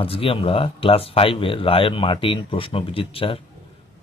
আজকে আমরা class 5-এর Rayan Martin প্রশ্নবিচিত্রার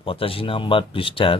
85 নম্বর পৃষ্ঠার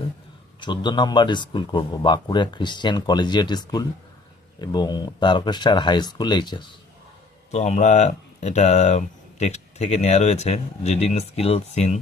14 নম্বর স্কুল করব। বাঁকুড়া খ্রিস্টিয়ান কলেজিয়েট স্কুল এবং তারকেশ্বর হাই স্কুল এইচএস। তো আমরা এটা টেক্সট থেকে নেওয়া রয়েছে reading skills in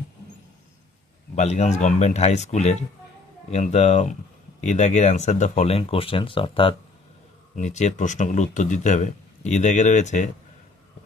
Ballygunge government high স্কুলের এই দাগের অ্যান্সার দ্য ফলোয়িং কোশ্চেন্স, অর্থাৎ নিচের প্রশ্নগুলো উত্তর দিতে হবে। এই দাগে রয়েছে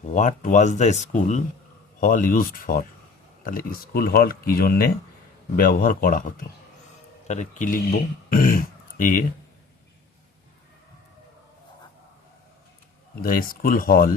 হোয়াট ওয়াজ দ্য স্কুল হল ইউজড ফর। তাহলে স্কুল হল কী জন্যে ব্যবহার করা হতো, তাহলে কী লিখব? এ, দ্য স্কুল হল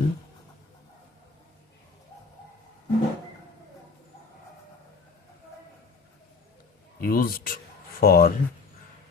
ইউজড ফর,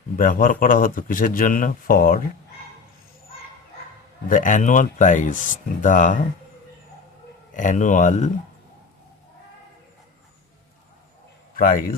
ব্যবহার করা হতো কিসের জন্য? For the annual prize, the annual prize,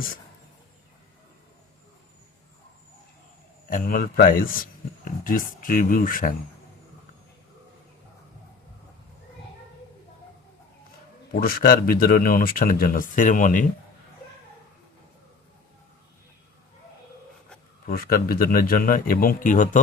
annual prize distribution. পুরস্কার বিতরণী অনুষ্ঠানের জন্য, সেরেমনি, পুরস্কার বিতরণের জন্য। এবং কি হতো?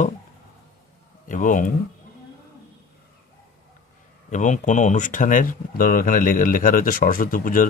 এবং কোনো অনুষ্ঠানের, ধরো এখানে লেখা রয়েছে সরস্বতী পুজোর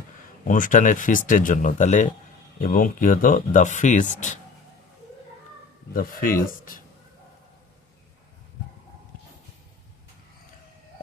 অনুষ্ঠানের ফিস্টের জন্য, তাহলে এবং কি হতো? The feast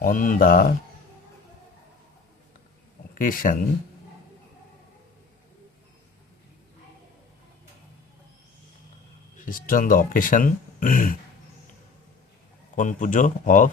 on the occasion কোন পুজো? অফ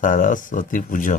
সরস্বতী পুজো,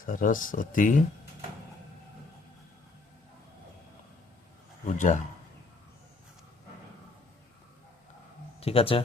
সরস্বতী পূজা। ঠিক আছে।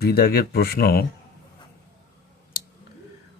বিদাগের প্রশ্ন,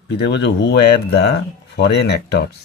বিদাগ বলছে হু আর দ্য ফরেন অ্যাক্টরস।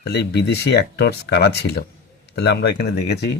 তাহলে এই বিদেশি অ্যাক্টরস কারা ছিল? তাহলে আমরা এখানে দেখেছি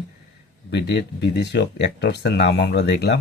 বিদেশি অ্যাক্টরসের নাম আমরা দেখলাম,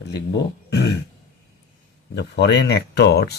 লিখব দ্য ফরেন অ্যাক্টরস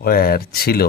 ওয়ার ছিল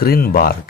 গ্রিনবার্গ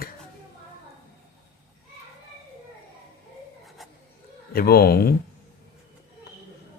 এবং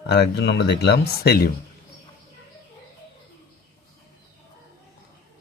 আর একজন আমরা দেখলাম সেলিম।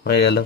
হয়ে গেল।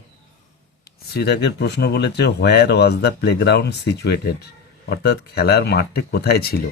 শ্রীরাগের প্রশ্ন বলেছে হোয়ার ওয়াজ দ্য প্লেগ্রাউন্ড সিচুয়েটেড, অর্থাৎ খেলার মাঠটি কোথায় ছিল।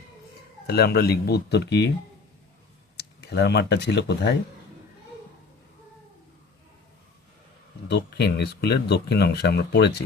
তাহলে আমরা লিখব উত্তর কি? খেলার মাঠটা ছিল কোথায়? দক্ষিণ, স্কুলের দক্ষিণ অংশে আমরা পড়েছি।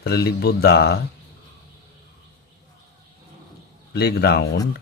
তাহলে লিখব দ্য প্লেগ্রাউন্ড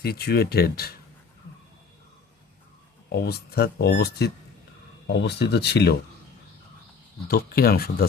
সিচুয়েটেড, অবস্থিত ছিল দক্ষিণাংশ, the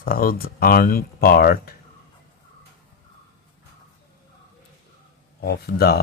southern part of the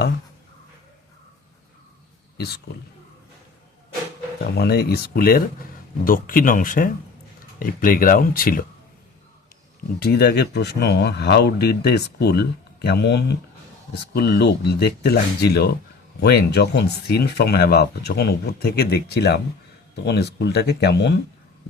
school. তার মানে স্কুলের দক্ষিণ অংশে এই প্লেগ্রাউন্ড ছিল। ডি দাগের প্রশ্ন হাউ ডিড দ্য স্কুল, কেমন স্কুল লুক, দেখতে লাগছিল, হোয়েন, যখন, সিন ফ্রম অ্যাবাভ, যখন উপর থেকে দেখছিলাম তখন স্কুলটাকে কেমন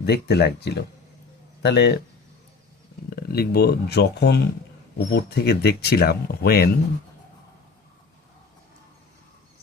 দেখতে লাগছিল। তাহলে লিখব যখন উপর থেকে দেখছিলাম, হোয়েন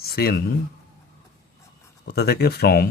সিন, কোথা থেকে? ফ্রম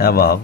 অ্যাবাভ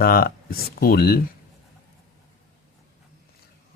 দ্য স্কুল,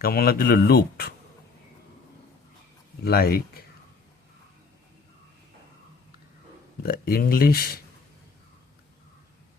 কেমন লাগছিল? Looked like the English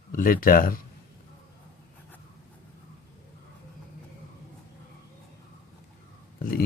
letter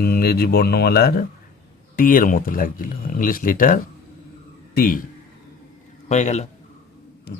ইংরেজি বর্ণমালার টি এর মতো লাগছিল, ইংলিশ লেটার টি। হয়ে গেল।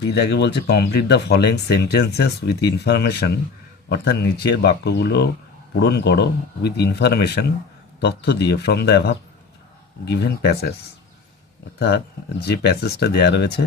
বিদাগে বলছে complete the following sentences with information, অর্থাৎ নিচের বাক্যগুলো পূরণ করো উইথ ইনফরমেশন তথ্য দিয়ে from the above given passage, অর্থাৎ যে প্যাসেজটা দেওয়া রয়েছে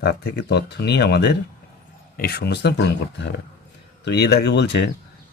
তার থেকে তথ্য নিয়ে আমাদের এই শূন্যস্থান পূরণ করতে হবে। তো এর আগে বলছে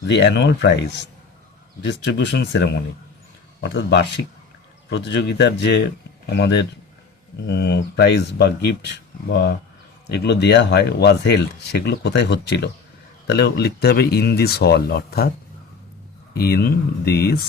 দি অ্যানুয়াল প্রাইজ ডিস্ট্রিবিউশন সেরেমনি, অর্থাৎ বার্ষিক প্রতিযোগিতার যে আমাদের প্রাইজ বা গিফট বা এগুলো দেয়া হয় ওয়াজ হেল্ড, সেগুলো কোথায় হচ্ছিল, তাহলে লিখতে হবে ইন দিস হল, অর্থাৎ ইন দিস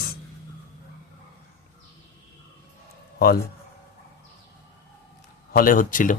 হল, হলে হচ্ছিল।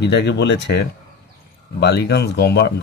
বিদাগে বলেছে Ballygunge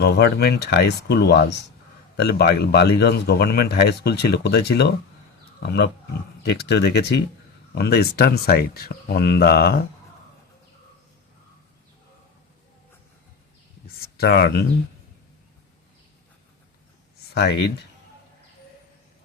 government high school was, তাহলে বালিগঞ্জ গভর্নমেন্ট হাই স্কুল ছিল কোথায় ছিল, আমরা টেক্সটে দেখেছি on the eastern side, on the eastern side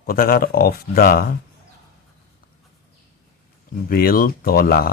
কোথাকার, of the Beltala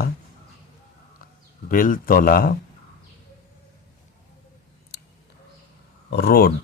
road,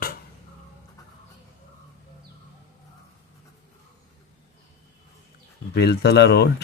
Beltala road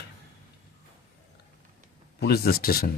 police station,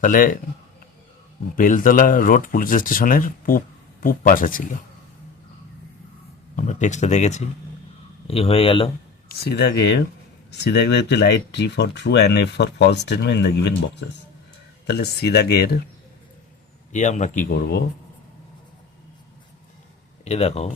তাহলে বেলতলা রোড পুলিশ স্টেশনের পূব পাশে ছিল, আমরা টেক্সটে দেখেছি। এই হয়ে গেল। সিদাগে একটি write T for true and F for false statement in the given boxes, তাহলে সিদাগের আমরা কি করব, দেখো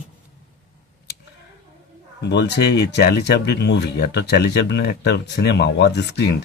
বলছে এই চার্লি চ্যাপলিন মুভি, একটা চার্লি চ্যাপলিনের একটা সিনেমা ওয়াজ স্ক্রিন,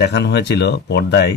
দেখানো হয়েছিল পর্দায়,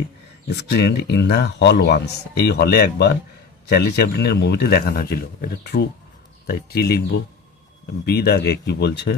screen in the hall once, এই হলে একবার চার্লি চ্যাপলিনের মুভিটি দেখানো হয়েছিল, এটা ট্রু, তাই টি লিখব। বি দাগে কি বলছে,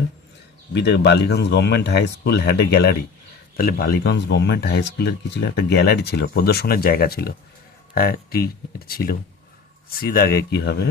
বি দাগে Ballygunge government high school had a gallery, তাহলে বালিগঞ্জ গভর্নমেন্ট হাই স্কুলের কি ছিল, একটা গ্যালারি ছিল, প্রদর্শনের জায়গা ছিল, হ্যাঁ টি এটা ছিল। সি দাগে কি হবে,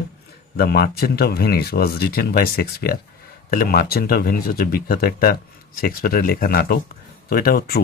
the Merchant of Venice was written by Shakespeare, তাহলে মার্চেন্ট অফ ভেনিস হচ্ছে বিখ্যাত একটা শেক্সপিয়ারের লেখা নাটক, তো এটাও ট্রু,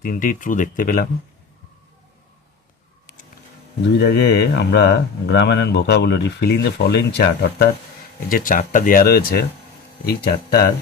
তিনটেই ট্রু দেখতে পেলাম। দুই দাগে আমরা grammar and vocabulary fill in the following chart, অর্থাৎ এই যে চার্টটা দেওয়া রয়েছে এই চার্টটার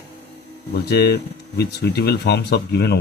বলছে with suitable forms of given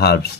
verbs,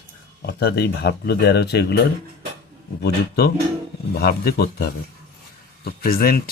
অর্থাৎ এই ভার্বগুলো দেওয়া রয়েছে এগুলোর উপযুক্ত ভার্ব দিয়ে করতে হবে। তো present,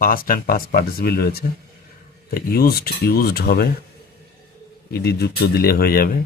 past and past participle রয়েছে, তো ইউজড হবে, ইডি যুক্ত দিলে হয়ে যাবে,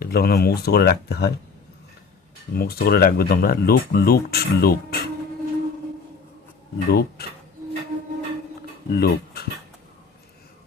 এগুলো আমাদের মুখস্থ করে রাখতে হয়, মুখস্থ করে রাখবে তোমরা। লুকড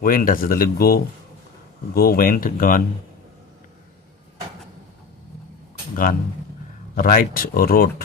ওয়েন্ট আছে, তাহলে go went, gone. Write wrote,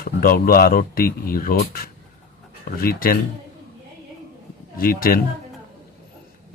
WROTE wrote. Written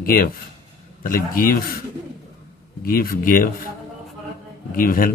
gave, তাহলে গেভ, গিভেন,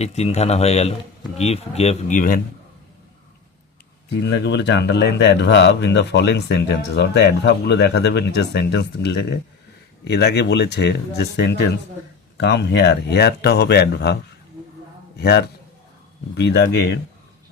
এই তিনখানা হয়ে গেল, গেভ, গিভেন। তিন লাগে বলেছে underline the adverb in the following sentences, অর্থাৎ অ্যাডভার্বগুলো দেখা দেবে নিচের সেন্টেন্সগুলোকে। এর আগে বলেছে যে সেন্টেন্স কাম হেয়ারটা হবে অ্যাডভার্ব, হেয়ার। বি দাগে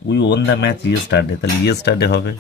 we won the match yesterday, তাহলে ইয়েস্টারডে হবে,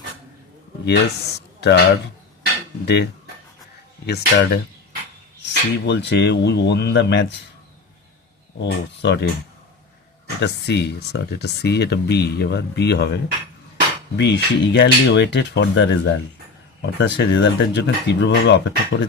ইয়েস্টারডে। সি বলছে উই ওন দ্য ম্যাচ, এটা সি, এটা বি, এবার বি হবে। B, she eagerly waited for the result, অর্থাৎ সে রেজাল্টের জন্য তীব্রভাবে অপেক্ষা করে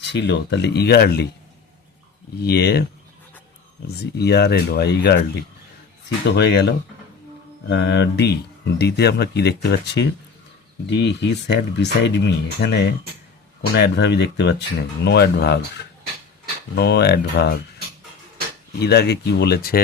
ছিল, তাহলে ইগারলি, ইগারলি। সি তো হয়ে গেল। ডিতে আমরা কি দেখতে পাচ্ছি, হি স্যাট বিসাইড মি, এখানে কোনো অ্যাডভার্বই দেখতে পাচ্ছি না, নো অ্যাডভার্ব। ইদাকে কি বলেছে,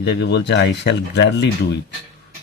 ইদাকে বলছে I shall gladly do it,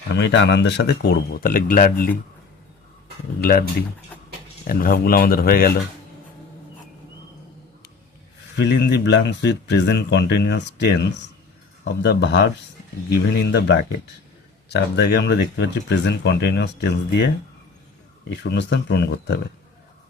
আমি এটা আনন্দের সাথে করব, তাহলে গ্ল্যাডলি। অ্যাডভার্বগুলো আমাদের হয়ে গেল। Fill in the blanks with present continuous tense of the verbs given in the bracket, চার দাগে আমরা দেখতে পাচ্ছি প্রেজেন্ট কন্টিনিউয়াস টেন্স দিয়ে এই শূন্যস্থান পূরণ করতে হবে।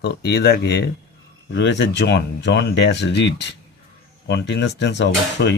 তো এ দাগে রয়েছে জন ড্যাশ রিড, কন্টিনিউয়াস টেন্স অবশ্যই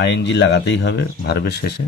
আইএনজি লাগাতেই হবে ভার্বের শেষে,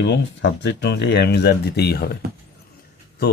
এবং সাবজেক্ট অনুযায়ী অ্যামিজার দিতেই হবে। তো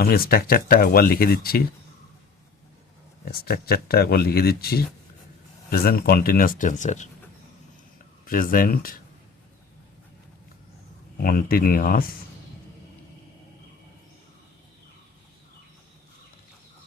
আমি স্ট্রাকচারটা একবার লিখে দিচ্ছি। প্রেজেন্ট কন্টিনিউয়াস টেন্সের। Present continuous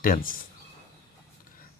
tense.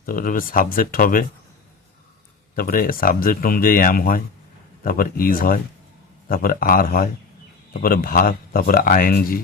তো এভাবে সাবজেক্ট হবে, তারপরে সাবজেক্ট অনুযায়ী অ্যাম হয়, তারপর ইজ হয়, তারপরে আর হয়, তারপরে ভার্ব, তারপরে আইএনজি,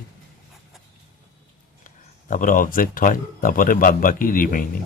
তারপরে অবজেক্ট হয়, তারপরে বাদ বাকি রিমেইনিং।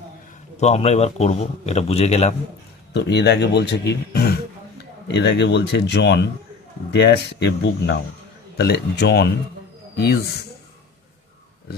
তো আমরা এবার করব, এটা বুঝে গেলাম। তো এর আগে বলছে কি, এর আগে বলছে জন ড্যাশ এ বুক নাও, তাহলে জন ইজ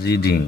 রিডিং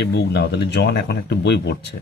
এ বুক নাও, তাহলে জন এখন একটা বই পড়ছে।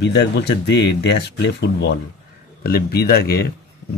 বিদাগ বলছে দে ড্যাশ প্লে ফুটবল, তাহলে বিদাগে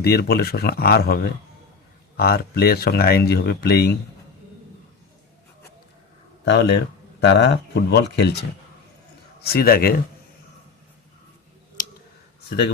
দের বলে সবসময় আর হবে, আর প্লেয়ের সঙ্গে আইএনজি হবে, প্লেয়িং। তাহলে তারা ফুটবল খেলছে। সিদাকে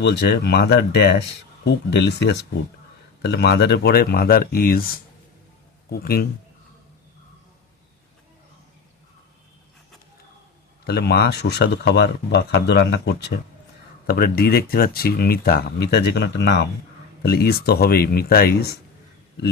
বলছে mother dash cook delicious food, তাহলে মাদারের পরে মাদার ইজ কুকিং, তাহলে মা সুস্বাদু খাবার বা খাদ্য রান্না করছে। তারপরে ডি দেখতে পাচ্ছি মিতা যে কোনো একটা নাম, তাহলে ইজ তো হবেই, Mita is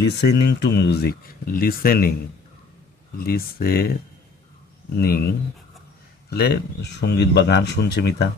listening to music, listening তাহলে সঙ্গীত বা গান শুনছে মিতা।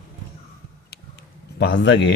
পাঁচ দাগে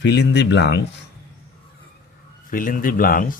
fill in the blanks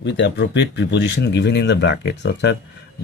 with appropriate preposition given in the brackets, অর্থাৎ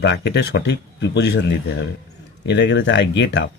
ব্র্যাকেটে সঠিক প্রিপোজিশন দিতে হবে। এর আগে রয়েছে আই গেট আপ,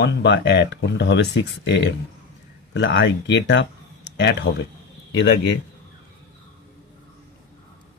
অন বা অ্যাট কোনটা হবে 6 AM, তাহলে আই গেট আপ অ্যাট হবে, এর আগে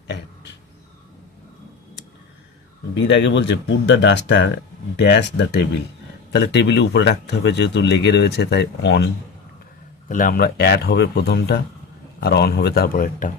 অ্যাট। বির আগে বলছে put the duster dash the table, তাহলে টেবিলের উপরে রাখতে হবে, যেহেতু লেগে রয়েছে তাই অন, তাহলে আমরা অ্যাট হবে প্রথমটা আর অন হবে তারপর একটা,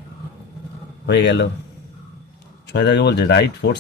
হয়ে গেল। ছয় দাগে বলছে right 4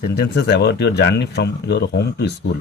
sentences about your journey from your home to school,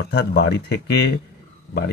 অর্থাৎ বাড়ি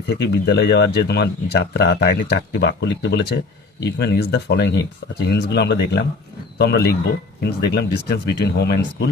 থেকে বিদ্যালয়ে যাওয়ার যে তোমার যাত্রা, তাই নিয়ে 4টি বাক্য লিখতে বলেছে। You can use the following hints. আচ্ছা, হিন্টসগুলো আমরা দেখলাম, তো আমরা লিখবো। হিন্টস দেখলাম distance between home and school,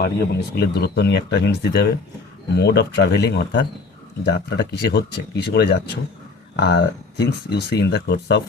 বাড়ি এবং স্কুলের দূরত্ব নিয়ে একটা হিন্টস দিতে হবে। মোড অফ ট্রাভেলিং, অর্থাৎ যাত্রাটা কিসে হচ্ছে, কিসে করে যাচ্ছ। আর things you see in the course of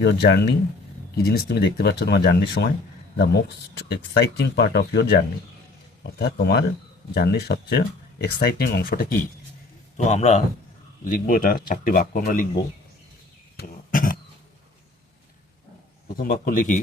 your journey, কী জিনিস তুমি দেখতে পাচ্ছ তোমার জার্নির সময়। The most exciting part of your journey, অর্থাৎ তোমার জার্নির সবচেয়ে এক্সাইটিং অংশটা কী। তো আমরা লিখবো, এটা 4টি বাক্য আমরা লিখবো। প্রথম বাক্য লিখি,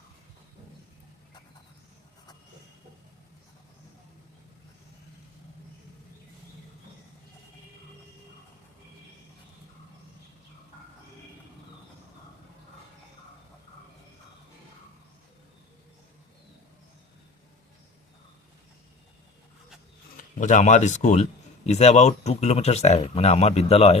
বলছে আমার school is about 2 kilometres away, মানে আমার বিদ্যালয়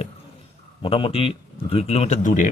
মোটামুটি 2 কিলোমিটার দূরে,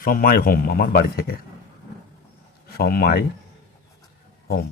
ফ্রম মাই হোম, আমার বাড়ি থেকে, ফ্রম মাই হোম।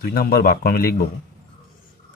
2 নম্বর বাক্য আমি লিখব,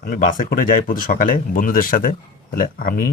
আমি বাসে করে যাই প্রতি সকালে বন্ধুদের সাথে, তাহলে আমি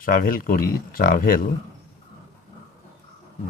travel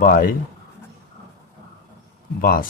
by bus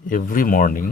every morning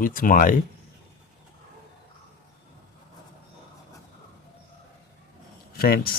with my friends,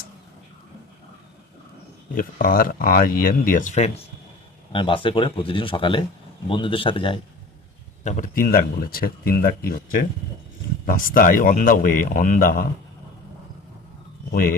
FRIENDS, friends. আমি বাসে করে প্রতিদিন সকালে বন্ধুদের সাথে যাই। তারপরে 3 দাগ বলেছে, 3 দাগ কি হচ্ছে, রাস্তায় on the way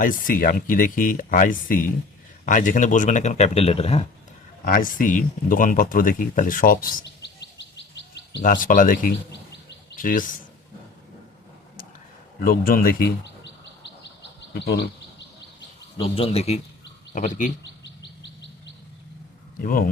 I see, আমি কি দেখি, আই যেখানে বসবে না কেন ক্যাপিটাল লেটার, হ্যাঁ, আই সি দোকানপত্র দেখি, তাহলে শপস, গাছপালা দেখি, ট্রিস, লোকজন দেখি, লোকজন দেখি, তারপরে কি, এবং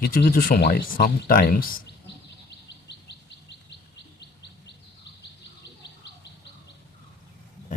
কিছু সময় sometimes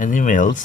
animals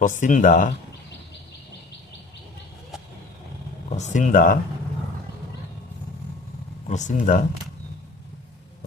crossing the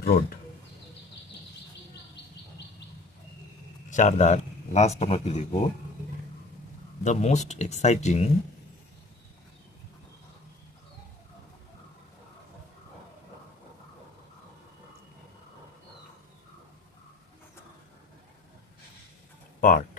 road. 4 দাগ লাস্ট আমরা কি লিখব? The most exciting পার্ট,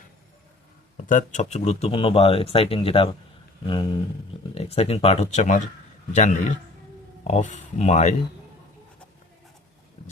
অর্থাৎ সবচেয়ে গুরুত্বপূর্ণ বা এক্সাইটিং যেটা এক্সাইটিং পার্ট হচ্ছে আমার জার্নির অফ মাই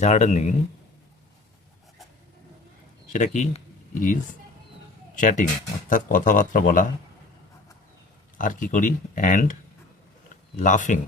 জার্নি, সেটা কি? ইজ চ্যাটিং, অর্থাৎ কথাবার্তা বলা। আর কি করি? অ্যান্ড লাফিং।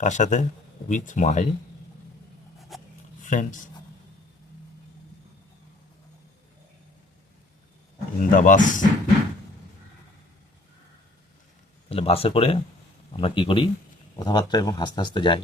কার সাথে? With my friends in the bus. তাহলে বাসে করে আমরা কি করি? কথাবার্তা এবং হাসতে হাসতে যাই।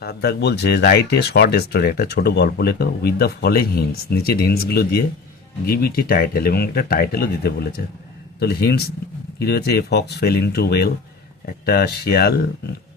4 দাগ বলছে রাইট এ শর্ট স্টোরি, একটা ছোট গল্প লেখো উইথ দ্য ফলোইং হিন্টস, নিচের হিন্টসগুলো দিয়ে গিভ ইট এ টাইটেল, এবং একটা টাইটেলও দিতে বলেছে। তাহলে হিন্টস কী রয়েছে? A fox fell into well, একটা শিয়াল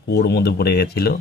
কুয়োর মধ্যে পড়ে গেছিলো।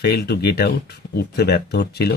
ফেল টু গেট আউট, উঠতে ব্যর্থ হচ্ছিল।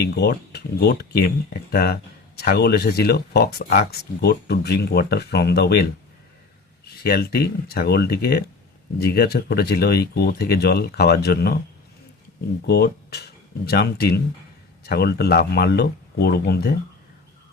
এই গোট কেম, একটা ছাগল এসেছিল। Fox asked goat to drink water from the well, শিয়ালটি ছাগলটিকে জিজ্ঞাসা করেছিল এই কুয়ো থেকে জল খাওয়ার জন্য। গোট জাম্পড ইন, ছাগলটা লাফ মারলো কুয়োর মধ্যে।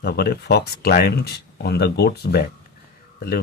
তারপরে Fox climbed on the goat's back, তাহলে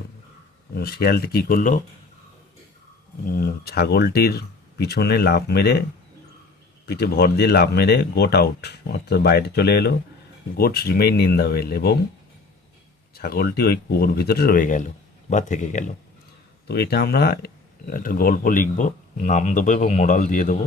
শিয়ালটি কী করলো? ছাগলটির পিছনে লাফ মেরে, পিঠে ভর দিয়ে লাফ মেরে গোট আউট, অর্থাৎ বাইরে চলে এলো। Goat's remain in the well, এবং ছাগলটি ওই কুয়োর ভিতরে রয়ে গেল বা থেকে গেল। তো এটা আমরা একটা গল্প লিখব, নাম দেবো এবং মোরাল দিয়ে দেবো।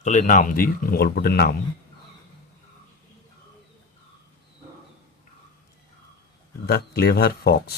তাহলে নাম দিই, গল্পটির নাম the clever Fox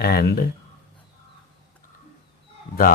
and the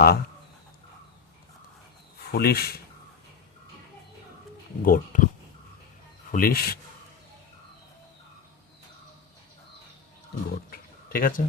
foolish goat. ঠিক আছে?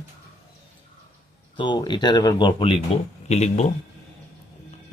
তো এটার এবার গল্প লিখবো। কি লিখবো?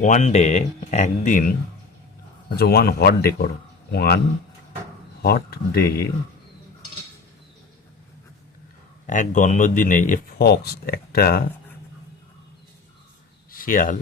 ওয়ান ডে, একদিন, আচ্ছা ওয়ান হট ডে করো। ওয়ান হট ডে, এক গরমের দিনে, এ ফক্স, একটা শিয়াল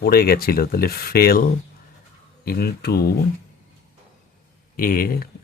পড়ে গেছিল। তাহলে ফেল ইনটু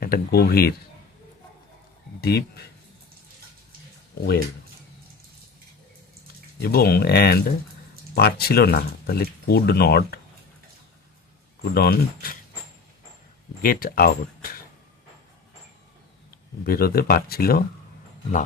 একটা গভীর, ডিপ ওয়েল, এবং অ্যান্ড পারছিল না, তাহলে কুডন্ট গেট আউট, বেরোতে পারছিল না।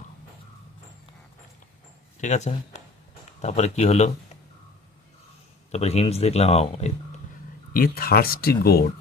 ঠিক আছে? তারপরে কি হলো? তারপরে হিন্টস দেখলাম। ই থার্স্টি গোট,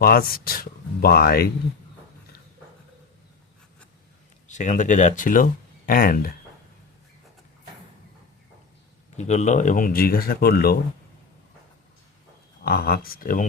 পাস্ট বাই, সেখান থেকে যাচ্ছিল। অ্যান্ড কি করলো? এবং জিজ্ঞাসা করলো,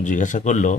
জিজ্ঞাসা করলো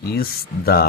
ইজ দ্য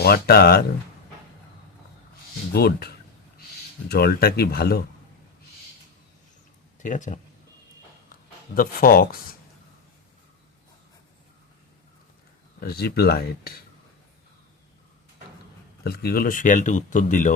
ওয়াটার গুড, জলটা কি ভালো? ঠিক আছে? দ্য ফক্স রিপ্লাইড, তাহলে কি হলো? শিয়ালটি উত্তর দিল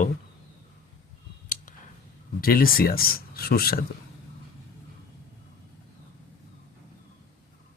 ডেলিসিয়াস, সুস্বাদু।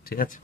ঠিক আছে?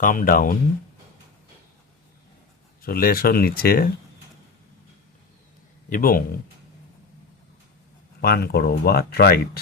কাম ডাউন, চলে এসো নিচে, এবং পান করো বা ট্রাইট।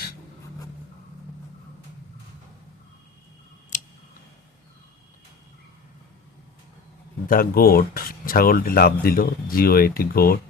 দ্য গোট, ছাগলটি লাফ দিল। GOAT, goat.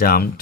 জাম্পড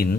ইন,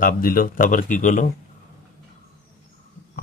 লাফ দিল, তারপর কি করলো,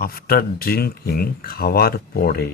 আফটার ড্রিঙ্কিং, খাওয়ার পরে,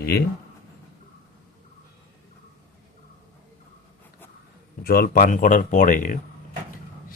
জল পান করার পরে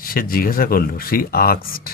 সে জিজ্ঞাসা করলো, শি আস্কড,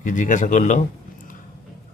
কি জিজ্ঞাসা করলো,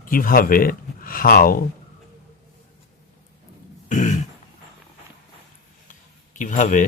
কিভাবে, হাউ, কিভাবে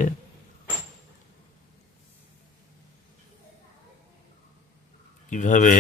কিভাবে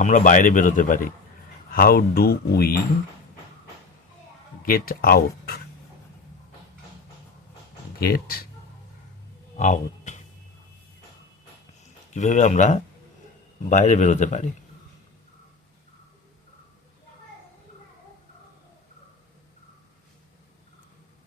আমরা বাইরে বেরোতে পারি, how do we get out, get out, কিভাবে আমরা বাইরে বেরোতে পারি।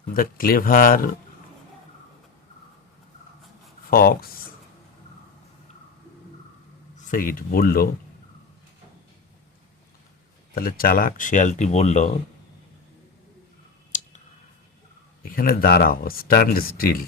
দ্য ক্লেভার ফক্স সেইড, বলল, তাহলে চালাক শিয়ালটি বলল, এখানে দাঁড়াও, স্ট্যান্ড স্টিল,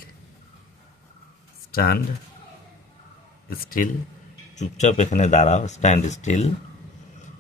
স্ট্যান্ড স্টিল, চুপচাপ এখানে দাঁড়াও, stand still,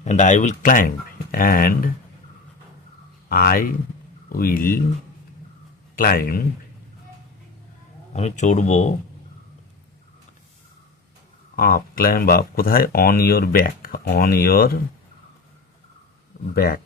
and I will climb, and I will climb, আমি চড়বো, আপ, ক্লাইম্ব আপ, কোথায়, on your back, on your back,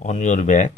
on your back,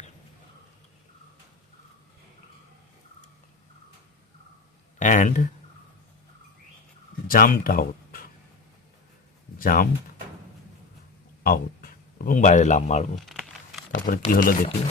and jumped out, jump out, এবং বাইরে লাফ মারবো। তারপরে কি হলো দেখি,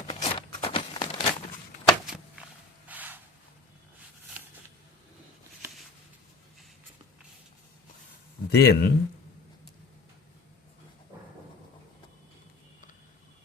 দেন,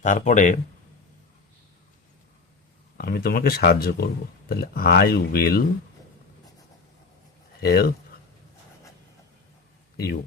তারপরে আমি তোমাকে সাহায্য করব, তাহলে আই উইল হেল্প ইউ,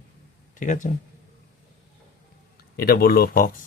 ঠিক আছে, এটা বললো ফক্স।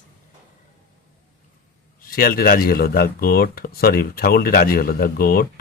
শিয়ালটি রাজি হলো, দ্য গোট, সরি ছাগলটি রাজি হলো, দ্য গোট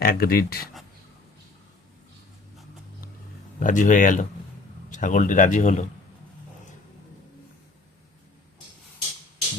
অ্যাগ্রিড, রাজি হয়ে গেল, ছাগলটি রাজি হলো।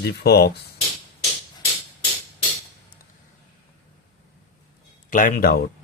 দি ফক্স ক্লাইম্বড আউট,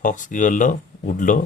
ফক্স কি করলো, উঠলো,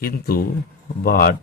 কিন্তু বাট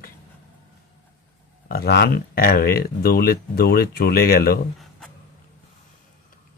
রান অ্যাওয়ে, দৌড়ে দৌড়ে চলে গেল,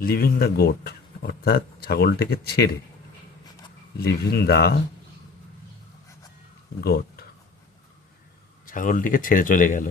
লিভিং দ্য গোট, অর্থাৎ ছাগলটিকে ছেড়ে, লিভিং দ্য গোট, ছাগলটিকে ছেড়ে চলে গেল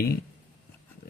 এই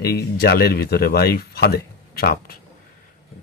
এই জালের ভিতরে বা এই ফাঁদে, ট্রাপড,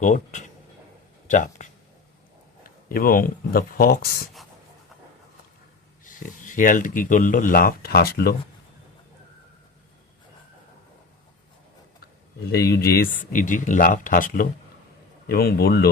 গোট ট্রাপড। এবং দ্য ফক্স, শিয়ালটি কি করলো, লাফড, হাসলো, ইউজিএস ইডি, লাফড, হাসলো, এবং বলল,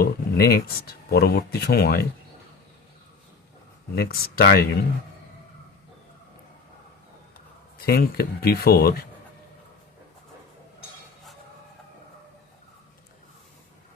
নেক্সট, পরবর্তী সময়, next time, think before,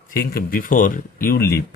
think before you leave,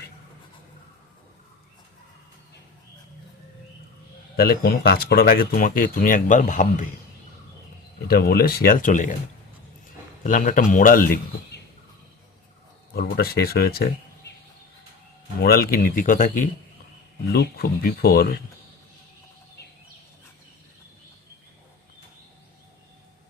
তাহলে কোনো কাজ করার আগে তুমি একবার ভাববে, এটা বলে শিয়াল চলে গেল। তাহলে আমরা একটা মোরাল লিখব, গল্পটা শেষ হয়েছে। মোরাল কি, নীতিকথা কি, লুক বিফোর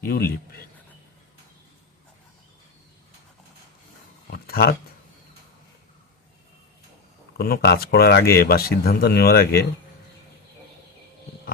ইউ লিভ, অর্থাৎ কোনো কাজ করার আগে বা সিদ্ধান্ত নেওয়ার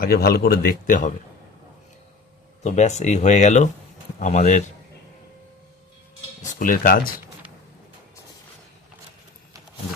আগে ভালো করে দেখতে হবে। তো ব্যাস, এই হয়ে গেল আমাদের স্কুলের কাজ,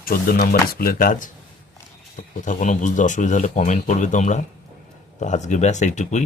14 নম্বর স্কুলের কাজ। তো কোথাও কোনো বুঝতে অসুবিধা হলে কমেন্ট করবে তোমরা। তো আজকে ব্যাস এইটুকুই।